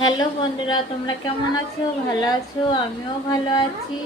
Hello বন্ধুরা, তোমরা কেমন আছো? ভালো আছো? আমিও ভালো আছি।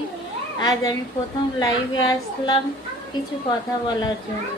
আজ আমি প্রথম লাইভে আসলাম কিছু কথা বলার জন্য।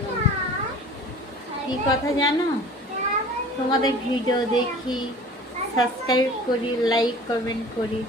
কি কথা জানো? তোমাদের ভিডিও দেখি, সাবস্ক্রাইব করি, লাইক কমেন্ট করি।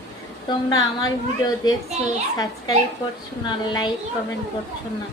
তোমরা আমার ভিডিও দেখছো, সাবস্ক্রাইব করছো না, লাইক কমেন্ট করছো না।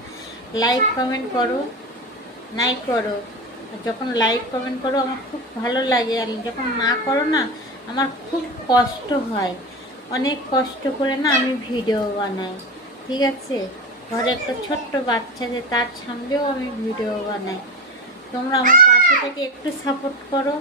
লাইক কমেন্ট করো, নাই করো। আর যখন লাইক কমেন্ট করো আমার খুব ভালো লাগে, আর যখন না করো না আমার খুব কষ্ট হয়। অনেক কষ্ট করে না আমি ভিডিও বানাই, ঠিক আছে? ঘরে একটা ছোট্ট বাচ্চা আছে, তার সামনেও আমি ভিডিও বানাই। তোমরা আমার পাশে থেকে একটু সাপোর্ট করো।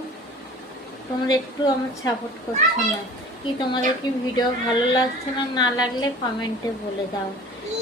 তোমরা একটু আমার সাপোর্ট করছো না। কি তোমাদের কি ভিডিও ভালো লাগছে না? না লাগলে কমেন্টে বলে দাও,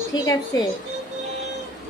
ঠিক আছে?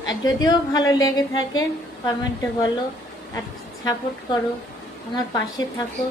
আর যদিও ভালো লেগে থাকে কমেন্টে বলো, আর সাপোর্ট করো, আমার পাশে থাকো।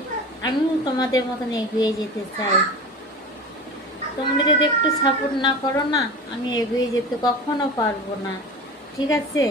আমিও তোমাদের মতন এগিয়ে যেতে চাই। তোমরা যদি একটু সাপোর্ট না করো না, আমি এগিয়ে যেতে কখনো পারবো না, ঠিক আছে?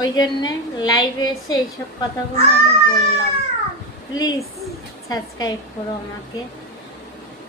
ওই জন্যে লাইভে এসে এইসব কথাগুলো আমি বললাম। প্লিজ সাবস্ক্রাইব করো আমাকে,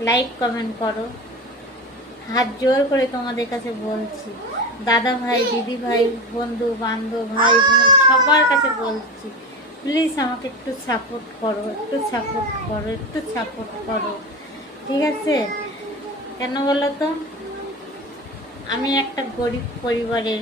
লাইক কমেন্ট করো। হাত জোর করে তোমাদের কাছে বলছি, দাদা ভাই, দিদি ভাই, বন্ধু বান্ধব, ভাই বোন, সবার কাছে বলছি, প্লিজ আমাকে একটু সাপোর্ট করো, একটু সাপোর্ট করো, একটু সাপোর্ট করো, ঠিক আছে? কেন বলো তো? আমি একটা গরিব পরিবারের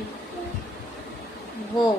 বউ,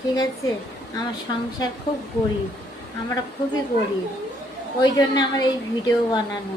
ঠিক আছে? আমার সংসার খুব গরিব, আমরা খুবই গরিব। ওই জন্য আমার এই ভিডিও বানানো।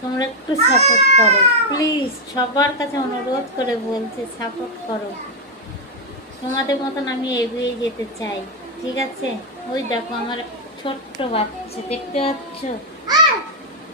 তোমরা একটু সাপোর্ট করো প্লিজ, সবার কাছে অনুরোধ করে বলছি, সাপোর্ট করো। তোমাদের মতন আমি এগিয়ে যেতে চাই, ঠিক আছে? ওই দেখো আমার ছোট্ট বাচ্চা, দেখতে পাচ্ছ?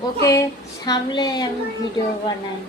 ওকে সামলে আমি ভিডিও বানাই,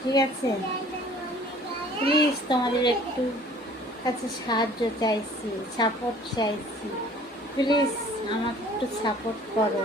ঠিক আছে? প্লিজ তোমাদের একটু কাছে সাহায্য চাইছি, সাপোর্ট চাইছি। প্লিজ আমাকে একটু সাপোর্ট করো।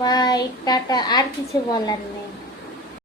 By, tata. আর কিছু বলার নেই।